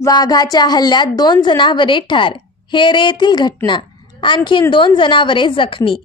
वाघाच्या हल्ल्यात 2 जनावरे ठार, हेरे येथील घटना. आणखीन 2 जनावरे जखमी.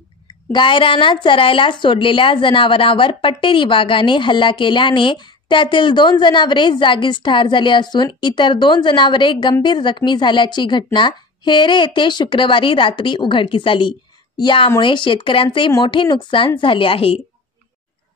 गायरानात चरायला सोडलेल्या जनावरांवर पट्टेरी वाघाने हल्ला केल्याने त्यातील 2 जनावरे जागीच ठार झाली असून इतर 2 जनावरे गंभीर जखमी झाल्याची घटना हेरे येथे शुक्रवारी रात्री उघडकीस आली. यामुळे शेतकऱ्यांचे मोठे नुकसान झाले आहे.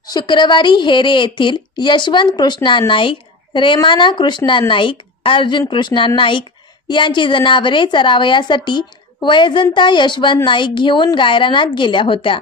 शुक्रवारी हेरे येथील यशवंत कृष्णा नाईक, रेमाना कृष्णा नाईक, अर्जुन कृष्णा नाईक यांची जनावरे चरावयासाठी वैजंता यशवंत नाईक घेऊन गायरानात गेल्या होत्या.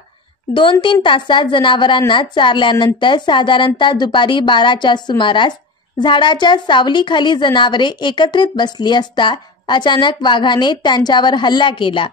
2-3 तासात जनावरांना चारल्यानंतर साधारणतः दुपारी 12च्या सुमारास झाडाच्या सावलीखाली जनावरे एकत्रित बसली असता अचानक वाघाने त्यांच्यावर हल्ला केला.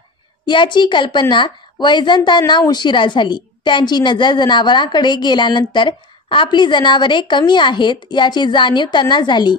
याची कल्पना वैजंतांना उशिरा झाली. त्यांची नजर जनावरांकडे गेल्यानंतर आपली जनावरे कमी आहेत याची जाणीव त्यांना झाली.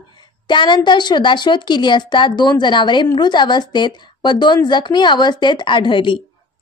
त्यानंतर शोधाशोध केली असता 2 जनावरे मृत अवस्थेत व 2 जखमी अवस्थेत आढळली.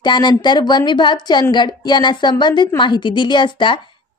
त्यानंतर वन विभाग चंदगड यांना संबंधित माहिती दिली असता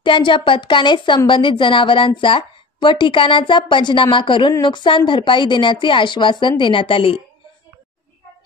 त्यांच्या पथकाने संबंधित जनावरांचा व ठिकाणाचा पंचनामा करून नुकसान भरपाई देण्याचे आश्वासन देण्यात आले.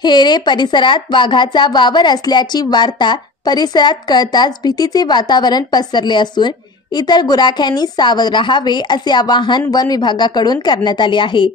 हेरे परिसरात वाघाचा वावर असल्याची वार्ता परिसरात कळताच भीतीचे वातावरण पसरले असून इतर गुराख्यांनी सावध राहावे असे आवाहन वन विभागाकडून करण्यात आले आहे.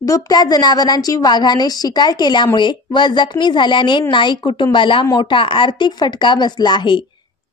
दुभत्या जनावरांची वाघाने शिकार केल्यामुळे व जखमी झाल्याने नाईक कुटुंबाला मोठा आर्थिक फटका बसला आहे.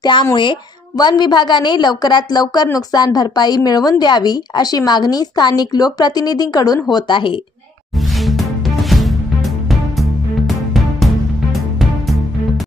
त्यामुळे वन विभागाने लवकरात लवकर नुकसान भरपाई मिळवून द्यावी अशी मागणी स्थानिक लोकप्रतिनिधींकडून होत आहे.